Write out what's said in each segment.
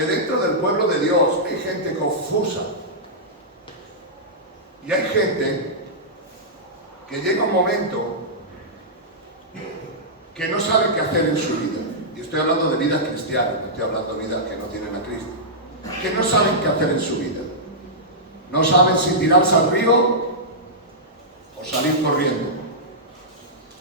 que dentro del pueblo de Dios hay gente confusa. Y hay gente que llega un momento que no sabe qué hacer en su vida. Y estoy hablando de vidas cristianas, no estoy hablando de vidas que no tienen a Cristo. Que no saben qué hacer en su vida. No saben si tirarse al río o salir corriendo.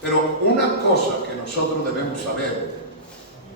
Pero una cosa que nosotros debemos saber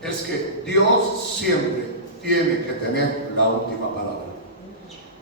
es que Dios siempre tiene que tener la última palabra.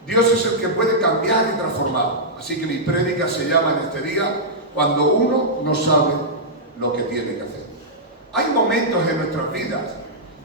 Dios es el que puede cambiar y transformar. Así que mi prédica se llama en este día, cuando uno no sabe lo que tiene que hacer. Hay momentos en nuestras vidas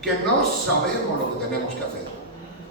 que no sabemos lo que tenemos que hacer.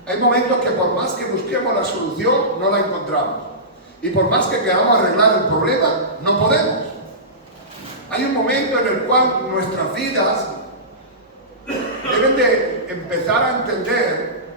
Hay momentos que por más que busquemos la solución, no la encontramos. Y por más que queramos arreglar el problema, no podemos. Hay un momento en el cual nuestras vidas deben de empezar a entender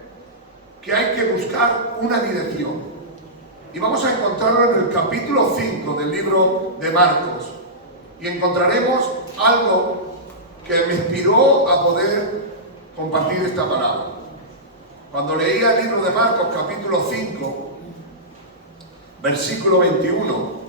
que hay que buscar una dirección. Y vamos a encontrarlo en el capítulo 5 del libro de Marcos. Y encontraremos algo que me inspiró a poder compartir esta palabra. Cuando leía el libro de Marcos, capítulo 5, versículo 21,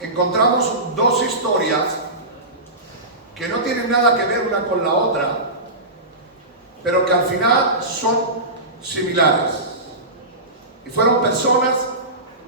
encontramos dos historias que no tienen nada que ver una con la otra, pero que al final son similares. Y fueron personas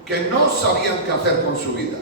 que no sabían qué hacer con su vida,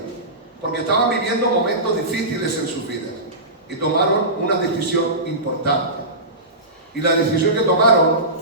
porque estaban viviendo momentos difíciles en sus vidas y tomaron una decisión importante. Y la decisión que tomaron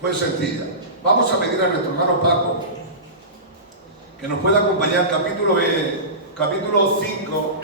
fue sencilla. Vamos a pedir a nuestro hermano Paco que nos pueda acompañar capítulo 5,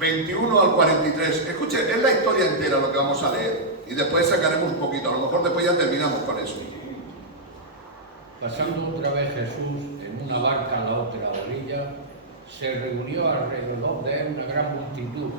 21 al 43. Escuche, es la historia entera lo que vamos a leer y después sacaremos un poquito, a lo mejor después ya terminamos con eso. Pasando otra vez Jesús en una barca a la otra orilla, se reunió alrededor de él una gran multitud,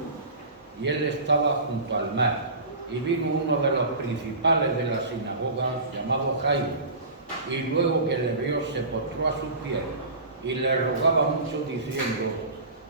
y él estaba junto al mar. Y vino uno de los principales de la sinagoga, llamado Jairo, y luego que le vio se postró a sus pies y le rogaba mucho diciendo: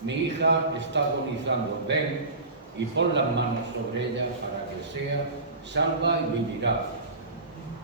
mi hija está agonizando, ven y pon las manos sobre ella para que sea salva y vivirá.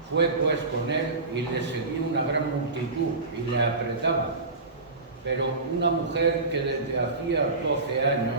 Fue pues con él y le seguía una gran multitud y le apretaba. Pero una mujer que desde hacía 12 años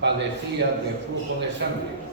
padecía de flujo de sangre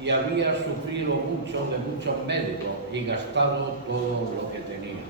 y había sufrido mucho de muchos médicos y gastado todo lo que tenía,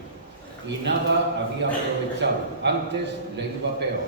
y nada había aprovechado, antes le iba peor.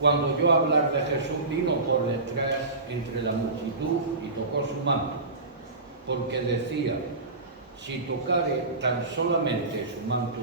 Cuando oyó hablar de Jesús, vino por detrás entre la multitud y tocó su manto, porque decía: si tocare tan solamente su manto,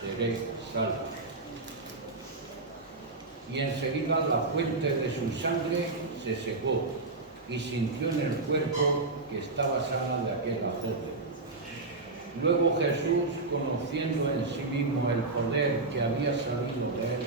seré salvo. Y enseguida la fuente de su sangre se secó, y sintió en el cuerpo que estaba sana de aquel azote. Luego Jesús, conociendo en sí mismo el poder que había salido de él,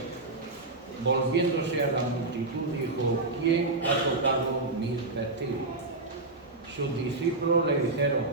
volviéndose a la multitud, dijo: ¿quién ha tocado mis vestidos? Sus discípulos le dijeron: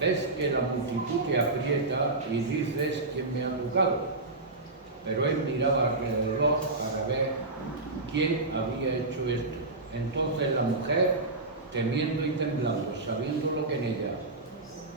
ves que la multitud te aprieta y dices: ¿quién me ha tocado? Pero él miraba alrededor para ver quién había hecho esto. Entonces la mujer, temiendo y temblando, sabiendo lo que en ella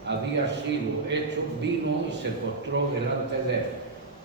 había sido hecho, vino y se postró delante de él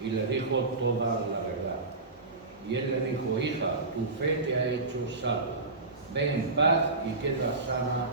y le dijo toda la verdad. Y él le dijo: hija, tu fe te ha hecho salva, ve en paz y queda sana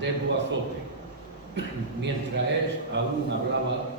de tu azote. Mientras él aún hablaba,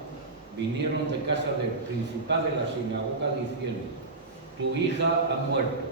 vinieron de casa del principal de la sinagoga diciendo: tu hija ha muerto,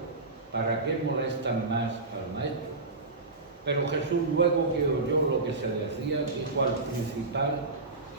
¿para qué molestan más al maestro? Pero Jesús, luego que oyó lo que se decía, dijo al principal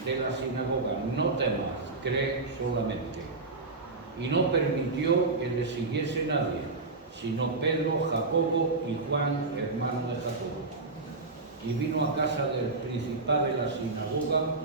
de la sinagoga: no temas, cree solamente. Y no permitió que le siguiese nadie, sino Pedro, Jacobo y Juan, hermano de Jacobo. Y vino a casa del principal de la sinagoga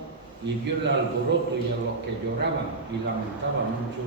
y vio el alboroto y a los que lloraban y lamentaban mucho,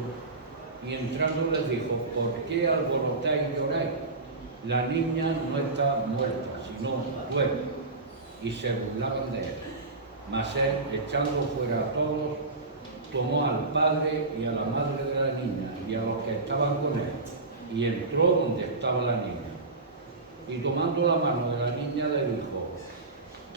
y entrando les dijo: ¿por qué alborotáis y lloráis? La niña no está muerta, sino duerme. Y se burlaban de él. Mas él, echando fuera a todos, tomó al padre y a la madre de la niña y a los que estaban con él, y entró donde estaba la niña. Y tomando la mano de la niña le dijo: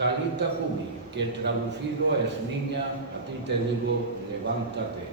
Talita cumi, que traducido es niña, a ti te digo, levántate.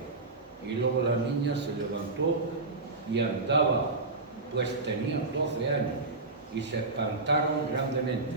Y luego la niña se levantó y andaba, pues tenía 12 años, y se espantaron grandemente.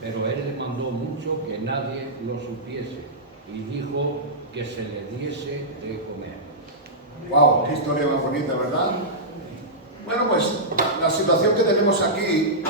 Pero él le mandó mucho que nadie lo supiese, y dijo que se le diese de comer. ¡Wow! ¡Qué historia más bonita!, ¿verdad? Bueno, pues la situación que tenemos aquí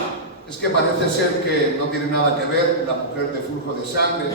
es que parece ser que no tiene nada que ver la mujer de flujo de sangre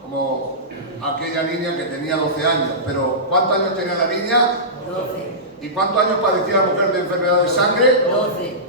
como aquella niña que tenía 12 años. Pero ¿cuántos años tenía la niña? 12. ¿Y cuántos años padecía la mujer de enfermedad de sangre? 12.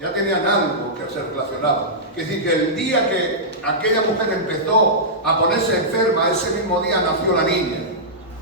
Ya tenían algo que se relacionaba. Es decir, que el día que aquella mujer empezó a ponerse enferma, ese mismo día nació la niña,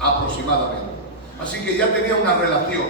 aproximadamente. Así que ya tenía una relación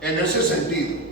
en ese sentido.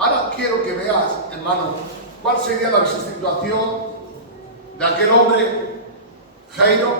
Ahora quiero que veas, hermano, cuál sería la situación de aquel hombre, Jairo,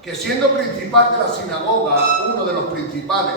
que siendo principal de la sinagoga, uno de los principales,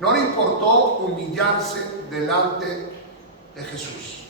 no le importó humillarse delante de Jesús.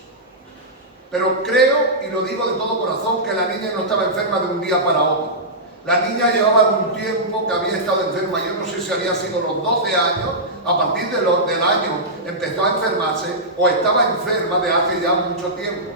Pero creo, y lo digo de todo corazón, que la niña no estaba enferma de un día para otro. La niña llevaba algún tiempo que había estado enferma. Yo no sé si había sido los 12 años, a partir del año empezó a enfermarse, o estaba enferma de hace ya mucho tiempo.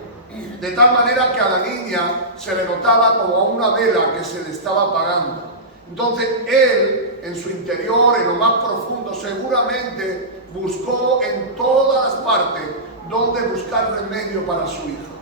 De tal manera que a la niña se le notaba como a una vela que se le estaba apagando. Entonces él, en su interior, en lo más profundo, seguramente buscó en todas las partes donde buscar remedio para su hijo.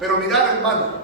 Pero mirad, hermano,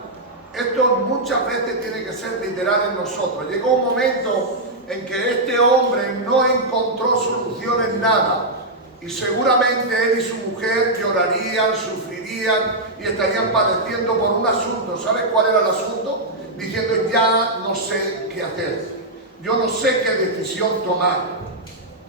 esto muchas veces tiene que ser literal en nosotros. Llegó un momento en que este hombre no encontró solución en nada, y seguramente él y su mujer llorarían, sufrirían y estarían padeciendo por un asunto. ¿Sabes cuál era el asunto? Diciendo: ya no sé qué hacer, yo no sé qué decisión tomar,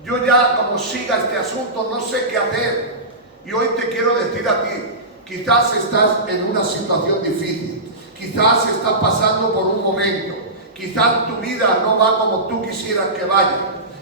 yo ya como siga este asunto no sé qué hacer. Y hoy te quiero decir a ti, quizás estás en una situación difícil, quizás estás pasando por un momento, quizás tu vida no va como tú quisieras que vaya,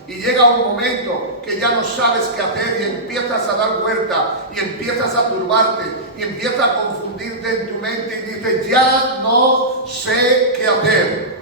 y llega un momento que ya no sabes qué hacer y empiezas a dar vuelta y empiezas a turbarte y empiezas a confundirte en tu mente y dices: ya no sé qué hacer.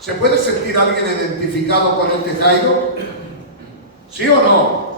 ¿Se puede sentir alguien identificado con este Jairo? ¿Sí o no?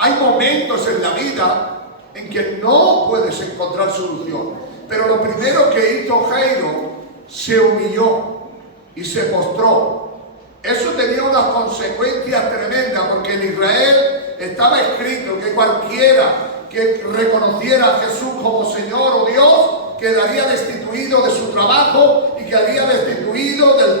Hay momentos en la vida en que no puedes encontrar solución, pero lo primero que hizo Jairo, se humilló y se postró. Eso tenía unas consecuencias tremendas, porque en Israel estaba escrito que cualquiera que reconociera a Jesús como Señor o Dios quedaría destituido de su trabajo y quedaría destituido del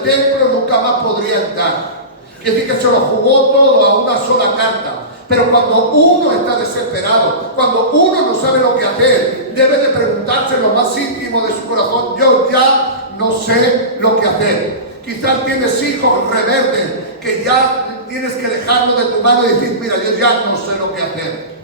templo, nunca más podría entrar. Es decir, que se lo jugó todo a una sola carta. Pero cuando uno está desesperado, cuando uno no sabe lo que hacer, debe de preguntarse en lo más íntimo de su corazón: yo ya no sé lo que hacer. Quizás tienes hijos rebeldes que ya tienes que dejarlo de tu mano y decir: mira, yo ya no sé lo que hacer.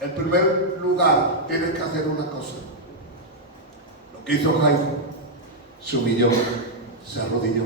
En primer lugar, tienes que hacer una cosa. Lo que hizo Jairo, se humilló, se arrodilló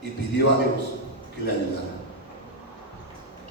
y pidió a Dios que le ayudara.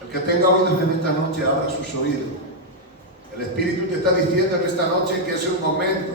El que tenga oídos en esta noche, abra sus oídos. El Espíritu te está diciendo en esta noche que es un momento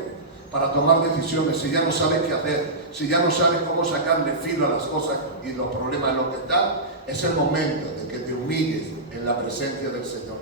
para tomar decisiones. Si ya no sabes qué hacer, si ya no sabes cómo sacarle filo a las cosas y los problemas en los que están, es el momento de que te humilles en la presencia del Señor,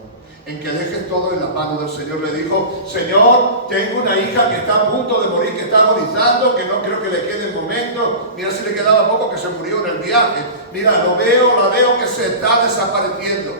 en que dejes todo en la mano del Señor. Le dijo: Señor, tengo una hija que está a punto de morir, que está agonizando, que no creo que le quede el momento. Mira, si le quedaba poco, que se murió en el viaje. Mira, la veo que se está desapareciendo.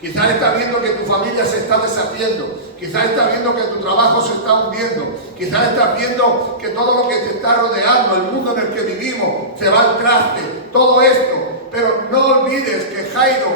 Quizás está viendo que tu familia se está deshaciendo. Quizás está viendo que tu trabajo se está hundiendo. Quizás estás viendo que todo lo que te está rodeando, el mundo en el que vivimos, se va al traste. Todo esto. Pero no olvides que Jairo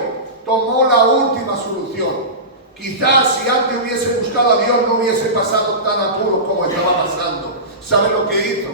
tomó la última solución. Quizás si antes hubiese buscado a Dios no hubiese pasado tan apuro como estaba pasando. ¿Sabe lo que hizo?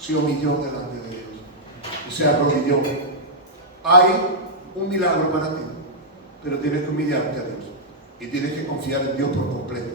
Se humilló delante de Dios y se arrodilló. Hay un milagro para ti, pero tienes que humillarte a Dios y tienes que confiar en Dios por completo.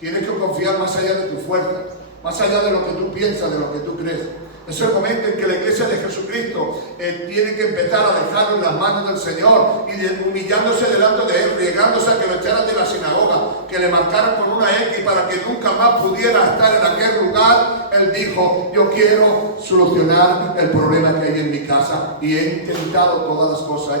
Tienes que confiar más allá de tu fuerza, más allá de lo que tú piensas, de lo que tú crees. Es el momento en que la iglesia de Jesucristo tiene que empezar a dejarlo en las manos del Señor y humillándose delante de Él, riegándose a que lo echaran de la sinagoga, que le marcaran con una X para que nunca más pudiera estar en aquel lugar, él dijo, yo quiero solucionar el problema que hay en mi casa y he intentado todas las cosas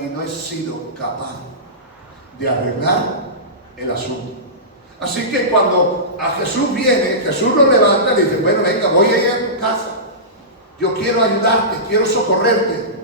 y no he sido capaz de arreglar el asunto. Así que cuando a Jesús viene, Jesús lo levanta y le dice, bueno, venga, voy a ir a tu casa. Yo quiero ayudarte, quiero socorrerte,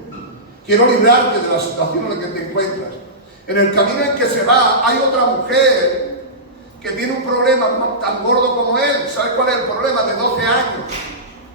quiero librarte de la situación en la que te encuentras. En el camino en que se va, hay otra mujer que tiene un problema tan gordo como él. ¿Sabe cuál es el problema? De 12 años.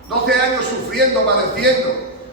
12 años sufriendo, padeciendo.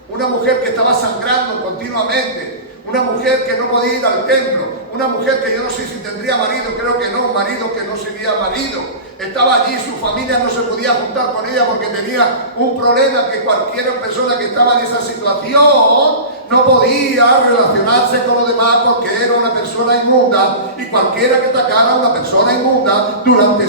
Una mujer que estaba sangrando continuamente. Una mujer que no podía ir al templo, una mujer que yo no sé si tendría marido, creo que no, un marido que no sería marido. Estaba allí, su familia no se podía juntar con ella porque tenía un problema que cualquier persona que estaba en esa situación no podía relacionarse con los demás porque era una persona inmunda y cualquiera que tocara a una persona inmunda durante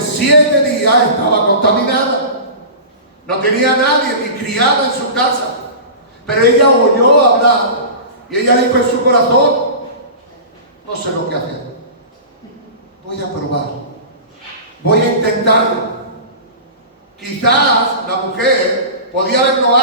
7 días estaba contaminada. No tenía nadie ni criada en su casa, pero ella oyó hablar. Y ella dijo en su corazón, no sé lo que hacer, voy a probar, voy a intentarlo. Quizás la mujer podía haberlo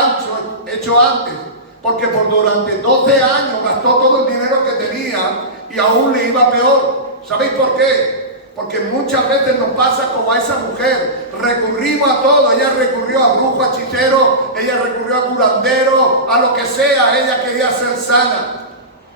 hecho antes, porque durante 12 años gastó todo el dinero que tenía y aún le iba peor. ¿Sabéis por qué? Porque muchas veces nos pasa como a esa mujer, recurrimos a todo. Ella recurrió a brujo, a hechicero, ella recurrió a curandero, a lo que sea, ella quería ser sana.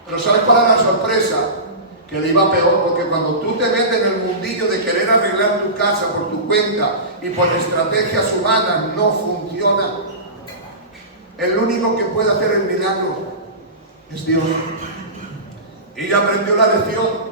Pero ¿sabes cuál es la sorpresa? Que le iba peor, porque cuando tú te metes en el mundillo de querer arreglar tu casa por tu cuenta y por estrategias humanas, no funciona. El único que puede hacer el milagro es Dios. Ella aprendió la lección.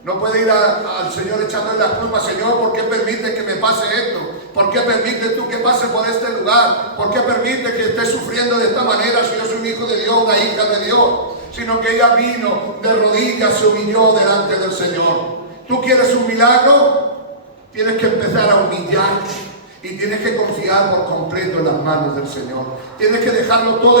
No puede ir al Señor echándole la culpa. Señor, ¿por qué permite que me pase esto? ¿Por qué permites tú que pase por este lugar? ¿Por qué permites que esté sufriendo de esta manera si yo soy un hijo de Dios, una hija de Dios? Sino que ella vino de rodillas, se humilló delante del Señor. ¿Tú quieres un milagro? Tienes que empezar a humillarte. Y tienes que confiar por completo en las manos del Señor. Tienes que dejarlo todo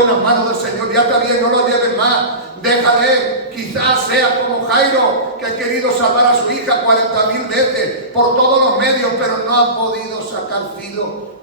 en las manos del Señor. Ya está bien, no lo lleves más. Déjale. Quizás sea como Jairo, que ha querido salvar a su hija 40.000 veces por todos los medios, pero no ha podido sacar filo.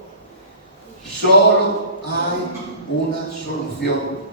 Solo hay una solución.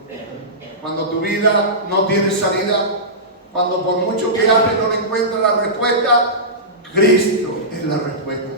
Cuando tu vida no tiene salida, cuando por mucho que haces no le encuentras la respuesta, Cristo es la respuesta.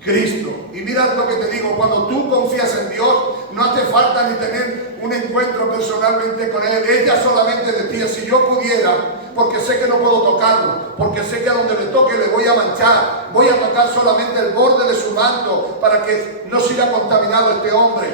Cristo. Y mira lo que te digo, cuando tú confías en Dios, no hace falta ni tener un encuentro personalmente con Él. Ella solamente decía, si yo pudiera, porque sé que no puedo tocarlo, porque sé que a donde le toque le voy a manchar, voy a tocar solamente el borde de su manto para que no siga contaminado este hombre.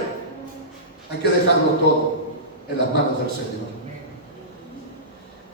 Hay que dejarlo todo en las manos del Señor.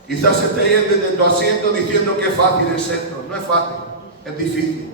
Quizás estéis desde tu asiento diciendo que fácil es esto. No es fácil, es difícil.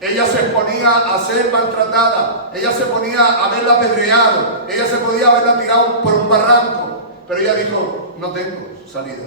Ella se exponía a ser maltratada, ella se ponía a haberla apedreado, ella se podía haberla tirado por un barranco, pero ella dijo, no tengo salida,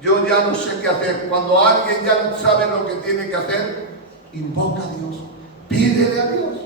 yo ya no sé qué hacer. Cuando alguien ya no sabe lo que tiene que hacer, invoca a Dios, pídele a Dios.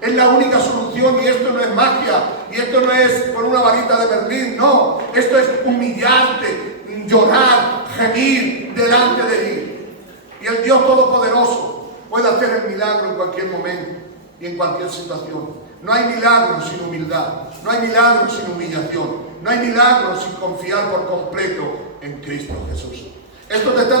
Es la única solución y esto no es magia, y esto no es por una varita de Berlín, no, esto es humillarte, llorar, gemir delante de Él. Y el Dios Todopoderoso puede hacer el milagro en cualquier momento y en cualquier situación. No hay milagro sin humildad, no hay milagro sin humillación, no hay milagro sin confiar por completo en Cristo Jesús. Esto te está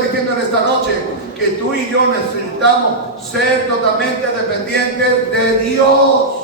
diciendo en esta noche que tú y yo necesitamos ser totalmente dependientes de Dios.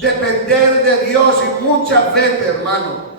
Depender de Dios. Y muchas veces, hermano,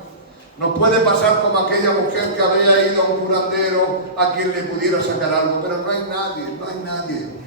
nos puede pasar como aquella mujer que había ido a un curandero a quien le pudiera sacar algo, pero no hay nadie, no hay nadie.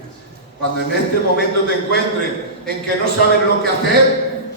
Cuando en este momento te encuentres en que no sabes lo que hacer,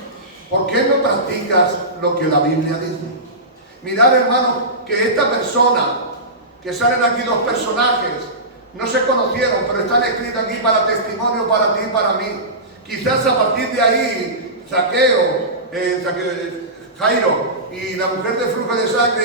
¿por qué no practicas lo que la Biblia dice? Mirad, hermano, que esta persona, que salen aquí dos personajes, no se conocieron, pero están escritos aquí para testimonio para ti y para mí. Quizás a partir de ahí, Jairo y la mujer de flujo de sangre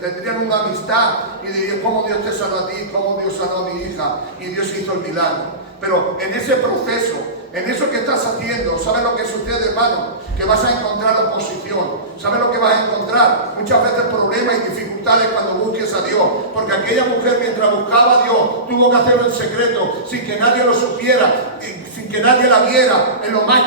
tendrían una amistad y dirían, ¿cómo Dios te sanó a ti? ¿Cómo Dios sanó a mi hija? Y Dios hizo el milagro. Pero en ese proceso, en eso que estás haciendo, ¿sabes lo que sucede, hermano? Que vas a encontrar oposición. ¿Sabes lo que vas a encontrar? Muchas veces problemas y dificultades dificultades cuando busques a Dios, porque aquella mujer mientras buscaba a Dios tuvo que hacerlo en secreto, sin que nadie lo supiera, sin que nadie la viera, en lo más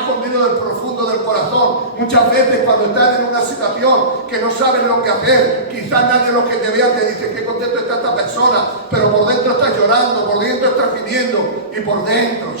escondido del profundo del corazón. Muchas veces cuando estás en una situación que no sabes lo que hacer, quizás nadie lo que te vea te dice qué contento está esta persona, pero por dentro estás llorando, por dentro estás pidiendo y por dentro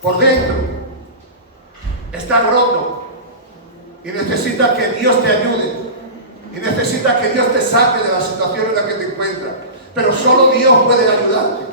por dentro está roto y necesitas que Dios te ayude y necesitas que Dios te saque de la situación en la que te encuentras, pero solo Dios puede ayudarte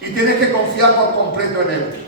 y tienes que confiar por completo en Él.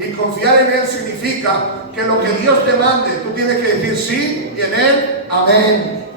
Y confiar en Él significa que lo que Dios te mande tú tienes que decir sí y en Él amén.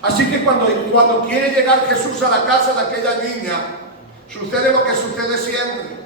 Así que cuando quiere llegar Jesús a la casa de aquella niña, sucede lo que sucede siempre.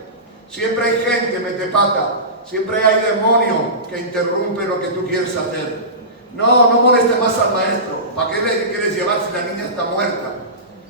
Siempre hay gente metepata, siempre hay demonios que interrumpen lo que tú quieres hacer. No molestes más al maestro. ¿Para qué le quieres llevar si la niña está muerta?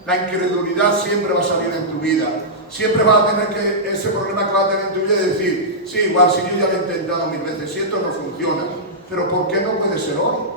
La incredulidad siempre va a salir en tu vida. Siempre vas a tener ese problema que vas a tener en tu vida de decir, sí, igual si yo ya lo he intentado 1000 veces, si esto no funciona, pero ¿por qué no puede ser hoy?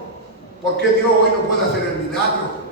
¿Por qué Dios hoy no puede hacer el milagro?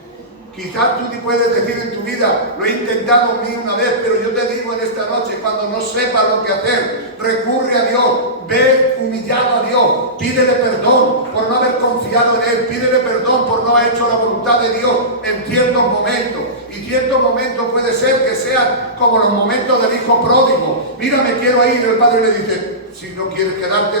Quizás tú te puedes decir en tu vida, lo he intentado una vez, pero yo te digo en esta noche, cuando no sepas lo que hacer, recurre a Dios, ve humillado a Dios, pídele perdón por no haber confiado en Él, pídele perdón por no haber hecho la voluntad de Dios en ciertos momentos. Y ciertos momentos puede ser que sean como los momentos del hijo pródigo. Mira, me quiero ir, el padre le dice, si no quieres quedarte,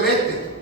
vete.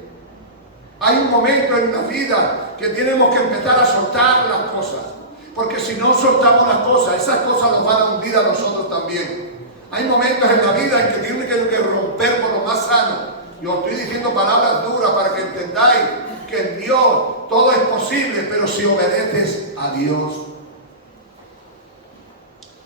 Hay un momento en la vida que tenemos que empezar a soltar las cosas. Porque si no soltamos las cosas, esas cosas nos van a hundir a nosotros también. Hay momentos en la vida en que tienes que romper por lo más sano. Yo estoy diciendo palabras duras para que entendáis que en Dios todo es posible, pero si obedeces a Dios.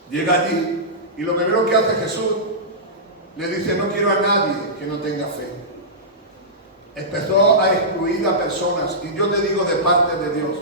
Llega allí y lo primero que hace Jesús, le dice, no quiero a nadie que no tenga fe. Empezó a excluir a personas, y yo te digo de parte de Dios.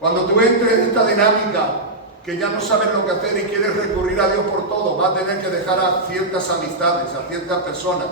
Cuando tú entres en esta dinámica que ya no sabes lo que hacer y quieres recurrir a Dios por todo, vas a tener que dejar a ciertas amistades, a ciertas personas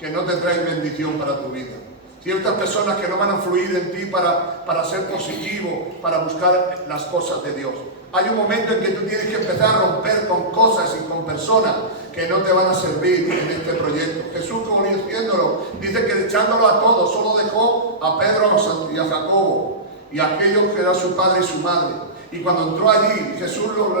que no te traen bendición para tu vida. Ciertas personas que no van a fluir en ti para ser positivo, para buscar las cosas de Dios. Hay un momento en que tú tienes que empezar a romper con cosas y con personas que no te van a servir en este proyecto. Jesús, como diciéndolo, dice que echándolo a todos, solo dejó a Pedro y a Jacobo y a aquellos que eran su padre y su madre. Y cuando entró allí, Jesús lo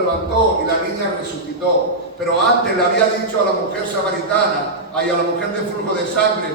levantó y la niña resucitó. Pero antes le había dicho a la mujer samaritana y a la mujer del flujo de sangre,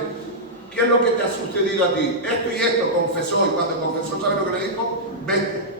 ¿qué es lo que te ha sucedido a ti? Esto y esto, confesó. Y cuando confesó, ¿sabes lo que le dijo? Vete.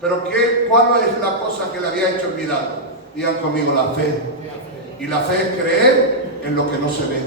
Pero ¿cuál es la cosa que le había hecho el milagro? Digan conmigo, la fe. Y la fe es creer en lo que no se ve.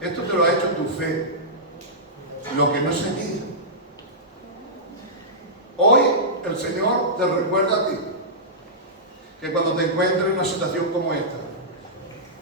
Esto te lo ha hecho tu fe. Lo que no se mira. Hoy el Señor te recuerda a ti que cuando te encuentres en una situación como esta,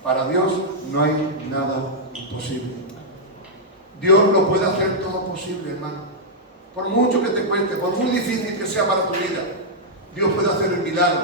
para Dios no hay nada imposible. Dios lo puede hacer todo posible, hermano. Por mucho que te cueste, por muy difícil que sea para tu vida, Dios puede hacer el milagro.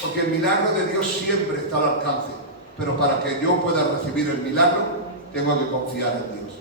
Porque el milagro de Dios siempre está al alcance. Pero para que yo pueda recibir el milagro, tengo que confiar en Dios.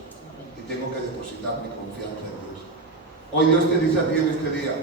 Y tengo que depositar mi confianza en Dios. Hoy Dios te dice a ti en este día,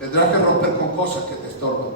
tendrás que romper con cosas que te estorban.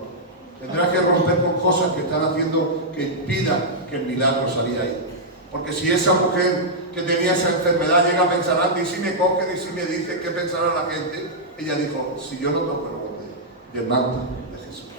Tendrás que romper con cosas que están haciendo que impidan que el milagro salga ahí. Porque si esa mujer que tenía esa enfermedad llega a pensar, antes, y si me cogen y si me dicen qué pensará la gente, ella dijo, si yo no toco el borde del manto de Jesús.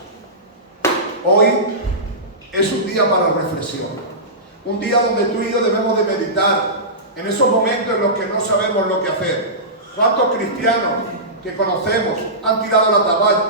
Hoy es un día para reflexión. Un día donde tú y yo debemos de meditar en esos momentos en los que no sabemos lo que hacer. ¿Cuántos cristianos que conocemos han tirado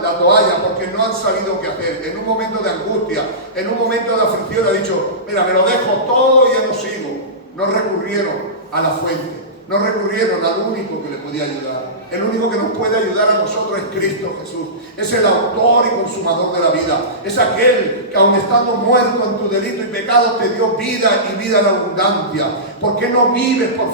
la toalla porque no han sabido qué hacer? En un momento de angustia, en un momento de aflicción, ha dicho, mira, me lo dejo todo y ya no sigo. No recurrieron a la fuente, no recurrieron al único que le podía ayudar. El único que nos puede ayudar a nosotros es Cristo Jesús. Es el autor y consumador de la vida. Es aquel que aun estando muerto en tu delito y pecado te dio vida y vida en abundancia. ¿Por qué no vives por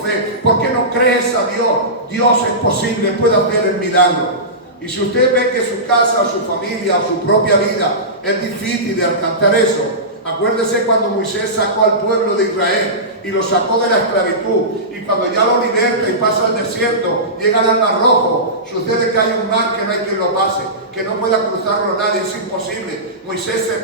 fe? ¿Por qué no crees a Dios? Dios es posible, puede hacer el milagro. Y si usted ve que su casa, su familia o su propia vida es difícil de alcanzar eso, Acuérdese cuando Moisés sacó al pueblo de Israel y lo sacó de la esclavitud, y cuando ya lo liberta y pasa al desierto, llegan al Mar Rojo, sucede que hay un mar que no hay quien lo pase, que no pueda cruzarlo nadie, es imposible. Moisés se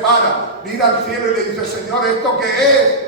para, mira al cielo y le dice: Señor, ¿esto qué es?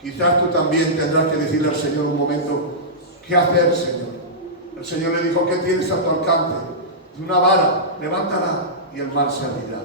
Quizás tú también tendrás que decirle al Señor un momento: ¿qué hacer, Señor? El Señor le dijo: ¿qué tienes a tu alcance? Una vara, levántala y el mar se abrirá.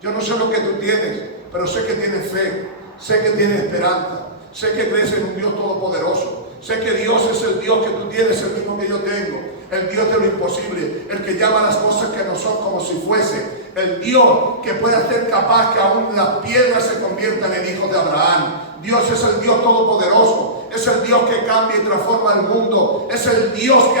Yo no sé lo que tú tienes, pero sé que tienes fe, sé que tienes esperanza, sé que crees en un Dios todopoderoso, sé que Dios es el Dios que tú tienes, el mismo que yo tengo, el Dios de lo imposible, el que llama las cosas que no son como si fuese, el Dios que puede hacer capaz que aún las piedras se conviertan en hijos de Abraham. Dios es el Dios todopoderoso, es el Dios que cambia y transforma el mundo, es el Dios que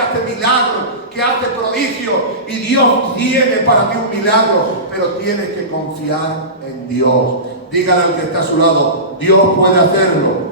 hace milagros, que hace prodigios, y Dios tiene para ti un milagro, pero tienes que confiar en Dios. Dígale al que está a su lado: Dios puede hacerlo.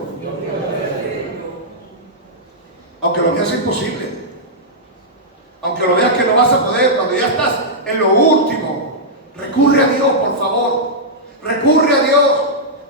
Aunque lo veas imposible, aunque lo veas que no vas a poder, cuando ya estás en lo último, recurre a Dios, por favor, recurre a Dios.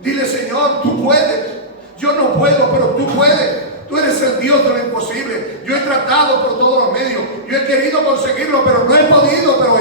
Dile: Señor, tú puedes. Yo no puedo, pero tú puedes. Tú eres el Dios de lo imposible. Yo he tratado por todos los medios. Yo he querido conseguirlo, pero no he podido. Pero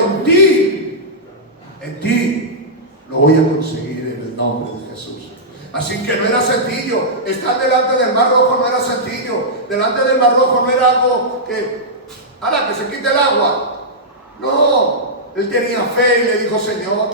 en ti, lo voy a conseguir en el nombre de Jesús. Así que no era sencillo. Estar delante del Mar Rojo no era sencillo. Delante del Mar Rojo no era algo que se quite el agua. No. Él tenía fe y le dijo: Señor.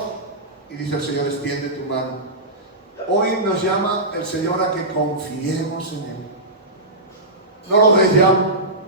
Y dice el Señor: extiende tu mano. Hoy nos llama el Señor a que confiemos en Él. No lo des ya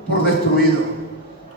por destruido.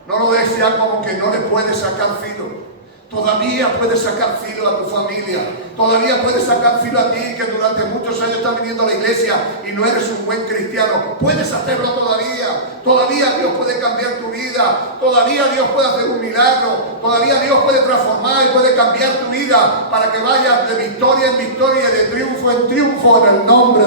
No lo des ya como que no le puedes sacar filo. Todavía puedes sacar filo a tu familia. Todavía puedes sacar filo a ti, que durante muchos años estás viniendo a la iglesia y no eres un buen cristiano. Puedes hacerlo todavía. Todavía Dios puede cambiar tu vida. Todavía Dios puede hacer un milagro. Todavía Dios puede transformar y puede cambiar tu vida para que vayas de victoria en victoria y de triunfo en triunfo en el nombre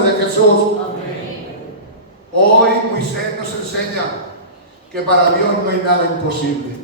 de Jesús. Amén. Hoy Moisés nos enseña que para Dios no hay nada imposible.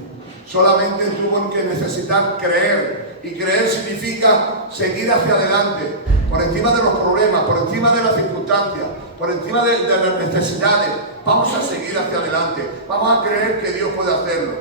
Solamente tuvo que necesitar creer. Y creer significa seguir hacia adelante, por encima de los problemas, por encima de las circunstancias, por encima de las necesidades. Vamos a seguir hacia adelante. Vamos a creer que Dios puede hacerlo.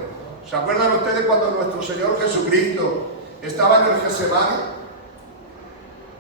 ¿Se acuerdan ustedes cuando nuestro Señor Jesucristo estaba en el Getsemaní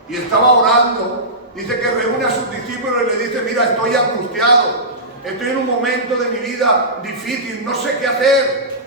y estaba orando? Dice que reúne a sus discípulos y le dice: mira, estoy angustiado, estoy en un momento de mi vida difícil, no sé qué hacer.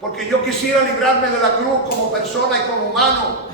Porque yo quisiera librarme de la cruz como persona y como humano.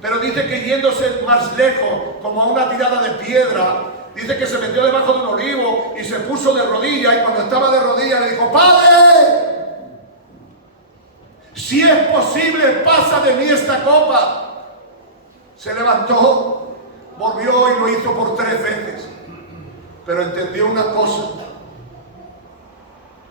Pero dice que yéndose más lejos, como a una tirada de piedra, dice que se metió debajo de un olivo y se puso de rodillas. Y cuando estaba de rodillas le dijo: Padre, si es posible, pasa de mí esta copa. Se levantó, volvió y lo hizo por 3 veces. Pero entendió una cosa.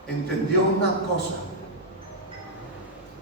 Entendió una cosa.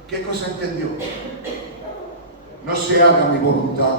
¿Qué cosa entendió? No se haga mi voluntad,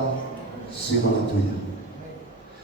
sino la tuya.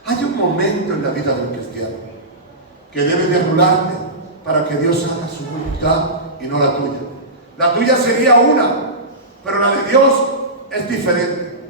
Hay un momento en la vida del cristiano que debe de anularte para que Dios haga su voluntad y no la tuya. La tuya sería una, pero la de Dios es diferente.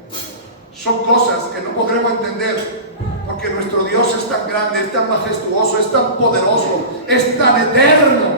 Son cosas que no podremos entender, porque nuestro Dios es tan grande, es tan majestuoso, es tan poderoso, es tan eterno,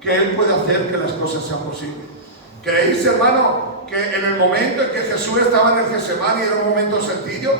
que Él puede hacer que las cosas sean posibles. ¿Creéis, hermano, que en el momento en que Jesús estaba en el Getsemaní era un momento sencillo?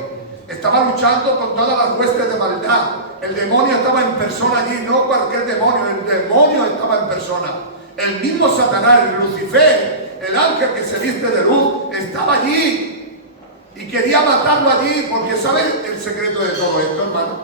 Estaba luchando con todas las huestes de maldad. El demonio estaba en persona allí, no cualquier demonio, el demonio estaba en persona. El mismo Satanás, el Lucifer, el ángel que se viste de luz, estaba allí y quería matarlo allí, porque ¿sabe el secreto de todo esto, hermano?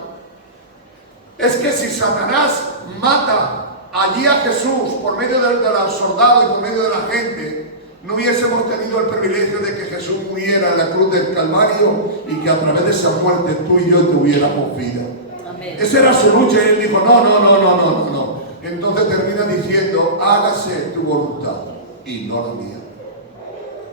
Es que si Satanás mata allí a Jesús por medio de los soldados y por medio de la gente, no hubiésemos tenido el privilegio de que Jesús muriera en la cruz del Calvario y que a través de esa muerte tú y yo tuviéramos vida. Amén. Esa era su lucha y Él dijo: no. Entonces termina diciendo: hágase tu voluntad y no la mía.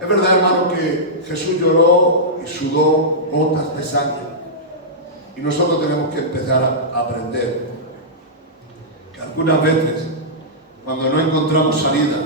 Es verdad, hermano, que Jesús lloró y sudó gotas de sangre. Y nosotros tenemos que empezar a aprender que algunas veces, cuando no encontramos salida,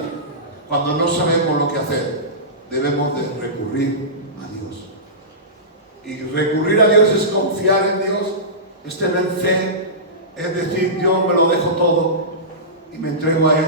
cuando no sabemos lo que hacer, debemos de recurrir a Dios. Y recurrir a Dios es confiar en Dios, es tener fe, es decir, Dios, me lo dejo todo y me entrego a Él.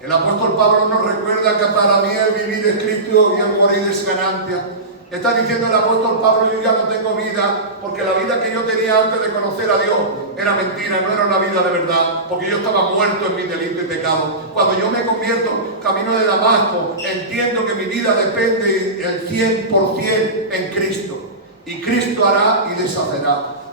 El apóstol Pablo nos recuerda que para mí el vivir es Cristo y el morir es ganancia. Está diciendo el apóstol Pablo, yo ya no tengo vida, porque la vida que yo tenía antes de conocer a Dios era mentira, no era una vida de verdad, porque yo estaba muerto en mi delito y pecado. Cuando yo me convierto camino de Damasco, entiendo que mi vida depende el 100% en Cristo. Y Cristo hará y deshacerá.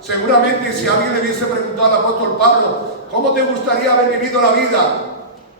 Seguramente si alguien le hubiese preguntado al apóstol Pablo, ¿cómo te gustaría haber vivido la vida?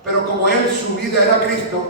Pero como él, su vida era Cristo.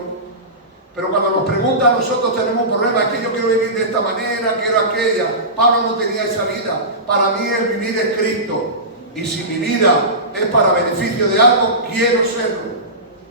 Pero cuando nos pregunta a nosotros tenemos un problema, es que yo quiero vivir de esta manera, quiero aquella. Pablo no tenía esa vida. Para mí el vivir es Cristo. Y si mi vida es para beneficio de algo, quiero serlo.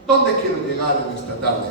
¿Dónde quiero llegar en esta tarde?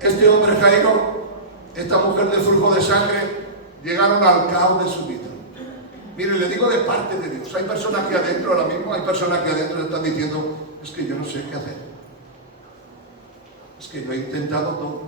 Este hombre Jairo, esta mujer de flujo de sangre, llegaron al caos de su vida. Mire, le digo de parte de Dios. Hay personas aquí adentro ahora mismo, hay personas que adentro están diciendo, es que yo no sé qué hacer. Es que yo he intentado todo.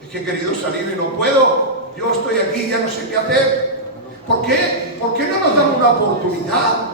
Es que he querido salir y no puedo. Yo estoy aquí y ya no sé qué hacer. ¿Por qué? ¿Por qué no nos dan una oportunidad?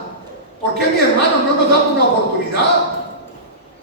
¿Por qué, mi hermano, no nos dan una oportunidad?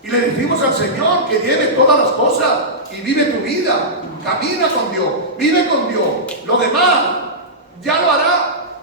Y le decimos al Señor que lleve todas las cosas y vive tu vida. Camina con Dios, vive con Dios. Lo demás ya lo hará.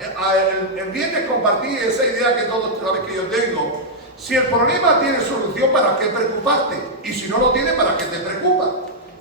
El viernes compartí esa idea que todos sabes que yo tengo. Si el problema tiene solución, ¿para qué preocuparte? Y si no lo tiene, ¿para qué te preocupas?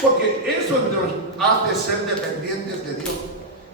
Porque eso nos hace ser dependientes de Dios.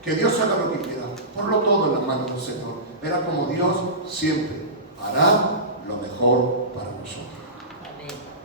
Que Dios haga lo que quiera. Ponlo todo en las manos del Señor. Verá como Dios siempre hará lo mejor para nosotros.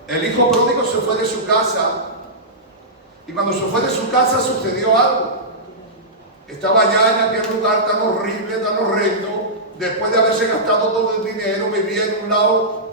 El hijo pródigo se fue de su casa. Y cuando se fue de su casa sucedió algo. Estaba allá en aquel lugar tan horrible, tan horrendo. Después de haberse gastado todo el dinero, vivía en un lado,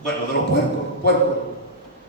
bueno, de los puercos.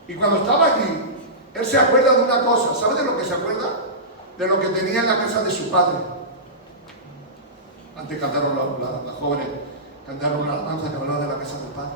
Y cuando estaba allí, él se acuerda de una cosa. ¿Sabe de lo que se acuerda? De lo que tenía en la casa de su padre. Antes cantaron las jóvenes, cantaron una alabanza que hablaba de la casa del padre.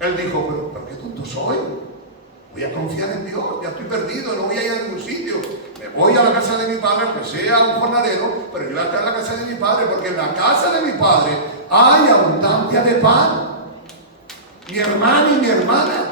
Él dijo, pero qué tonto soy. Voy a confiar en Dios, ya estoy perdido, no voy a ir a ningún sitio. Me voy a la casa de mi padre, aunque sea un jornalero, pero yo voy a estar en la casa de mi padre, porque en la casa de mi padre hay abundancia de pan. Mi hermano y mi hermana,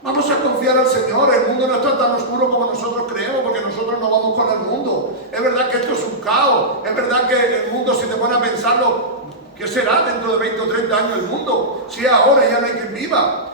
vamos a confiar al Señor. El mundo no está tan oscuro como nosotros creemos, porque nosotros no vamos con el mundo. Es verdad que esto es un caos, es verdad que el mundo, si te pones a pensarlo, ¿qué será dentro de 20 o 30 años el mundo? Si ahora ya no hay quien viva.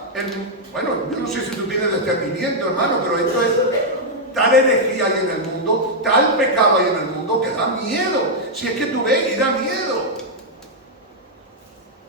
Bueno, yo no sé si tú tienes discernimiento, hermano, pero esto es tal herejía hay en el mundo, tal pecado hay en el mundo que da miedo. Si es que tú ves y da miedo.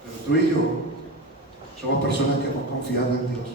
Pero tú y yo somos personas que hemos confiado en Dios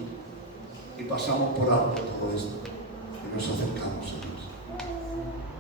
y pasamos por alto todo esto y nos acercamos a Dios.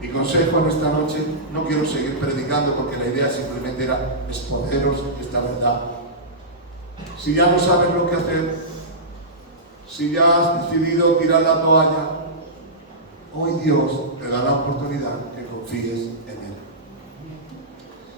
Mi consejo en esta noche, no quiero seguir predicando porque la idea simplemente era exponeros esta verdad. Si ya no sabes lo que hacer, si ya has decidido tirar la toalla, hoy Dios te da la oportunidad que confíes en Él.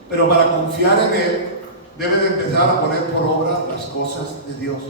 Pero para confiar en Él, debes de empezar a poner por obra las cosas de Dios.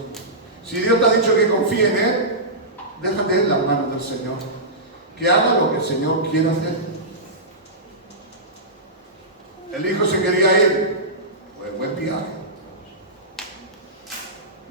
Si Dios te ha dicho que confíe en Él, déjate en las manos del Señor. Que haga lo que el Señor quiere hacer. El hijo se quería ir. Pues buen viaje.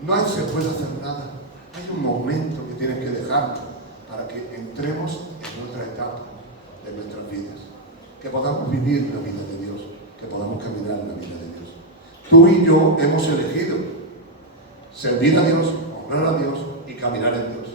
No se puede hacer nada. Hay un momento que tienes que dejar para que entremos en otra etapa de nuestras vidas. Que podamos vivir la vida de Dios. Que podamos caminar en la vida de Dios. Tú y yo hemos elegido servir a Dios, honrar a Dios y caminar en Dios.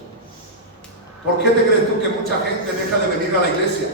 ¿Por qué te crees tú que mucha gente deja de venir a la iglesia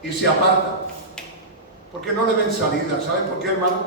y se aparta? Porque no le ven salida. ¿Saben por qué, hermano?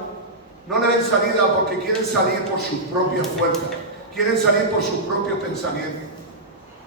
No le ven salida porque quieren salir por sus propias fuerzas. Quieren salir por sus propios pensamientos.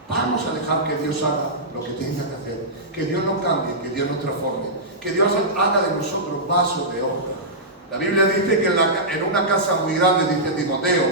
Vamos a dejar que Dios haga lo que tenga que hacer. Que Dios nos cambie, que Dios nos transforme. Que Dios haga de nosotros vasos de oro. La Biblia dice que en una casa muy grande, dice Timoteo,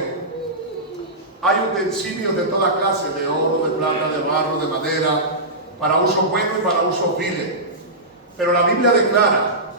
hay utensilios de toda clase, de oro, de plata, de barro, de madera, para uso bueno y para uso vil. Pero la Biblia declara,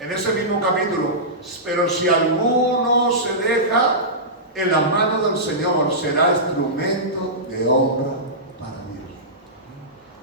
en ese mismo capítulo, pero si alguno se deja en las manos del Señor, será instrumento de obra para Dios.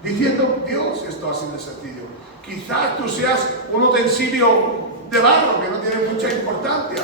diciendo, Dios, esto así de sencillo. Quizás tú seas un utensilio de barro que no tiene mucha importancia.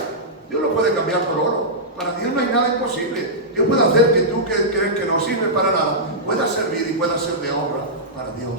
Dios lo puede cambiar por oro. Para Dios no hay nada imposible. Dios puede hacer que tú, que crees que no sirve para nada, pueda servir y pueda ser de obra para Dios.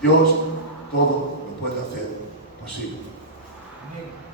Dios todo lo puede hacer posible.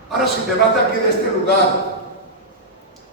Ahora, si te vas de aquí, de este lugar,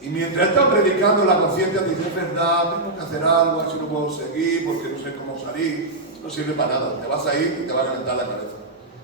y mientras estás predicando, la conciencia te dice, es verdad, tengo que hacer algo, así no puedo seguir, porque no sé cómo salir, no sirve para nada, te vas a ir y te va a calentar la cabeza.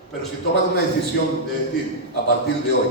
Pero si tomas una decisión de decir, a partir de hoy,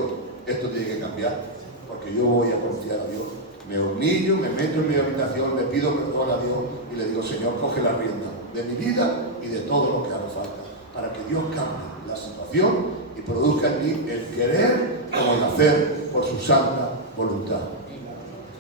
esto tiene que cambiar, porque yo voy a confiar a Dios, me humillo, me meto en mi habitación, le pido perdón a Dios y le digo, Señor, coge la rienda de mi vida y de todo lo que haga falta, para que Dios cambie la situación y produzca en mí el querer como el hacer por su santa voluntad.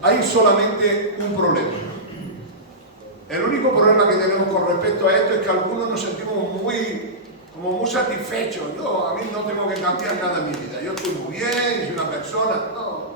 Hay solamente un problema. El único problema que tenemos con respecto a esto es que algunos nos sentimos muy satisfechos. A mí no tengo que cambiar nada en mi vida. Yo estoy muy bien, soy una persona. No,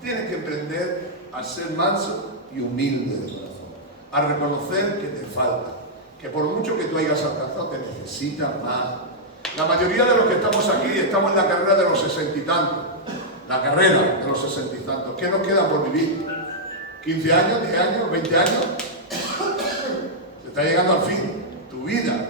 tienes que aprender a ser manso y humilde de corazón, a reconocer que te falta, que por mucho que tú hayas alcanzado, te necesitas más. La mayoría de los que estamos aquí estamos en la carrera de los 60 y tantos. La carrera de los 60 y tantos. ¿Qué nos queda por vivir? ¿15 años, 10 años, 20 años? Se está llegando al fin. Tu vida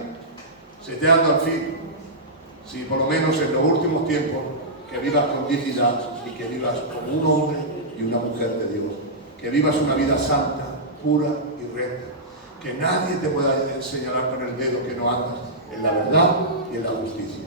se está llegando al fin. Si por lo menos en los últimos tiempos que vivas con dignidad y que vivas como un hombre y una mujer de Dios. Que vivas una vida santa, pura y recta. Que nadie te pueda señalar con el dedo que no andas en la verdad y en la justicia.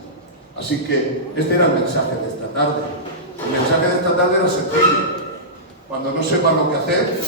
Así que este era el mensaje de esta tarde. El mensaje de esta tarde era sencillo. Cuando no sepas lo que hacer,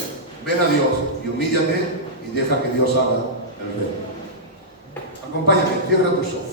ven a Dios y humíllate y deja que Dios haga el resto. Acompáñame, cierra tus ojos.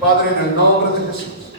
Padre, en el nombre de Jesús,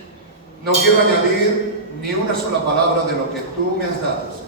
no quiero añadir ni una sola palabra de lo que tú me has dado, Señor.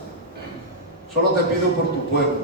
Solo te pido por tu pueblo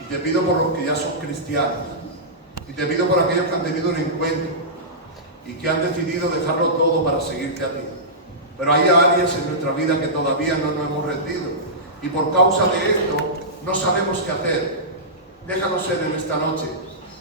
y te pido por los que ya son cristianos y te pido por aquellos que han tenido un encuentro y que han decidido dejarlo todo para seguirte a ti. Pero hay áreas en nuestra vida que todavía no nos hemos rendido y por causa de esto no sabemos qué hacer. Déjanos ser en esta noche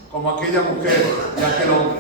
como aquella mujer y aquel hombre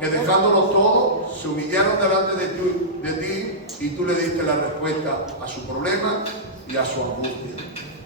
que dejándolo todo se humillaron delante de ti y tú le diste la respuesta a su problema y a su angustia.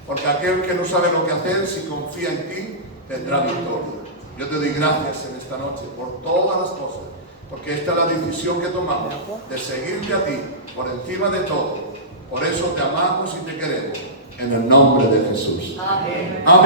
Porque aquel que no sabe lo que hacer, si confía en ti, tendrá victoria. Yo te doy gracias en esta noche por todas las cosas, porque esta es la decisión que tomamos, de seguirte a ti por encima de todo. Por eso te amamos y te queremos. En el nombre de Jesús. Amén. Amén.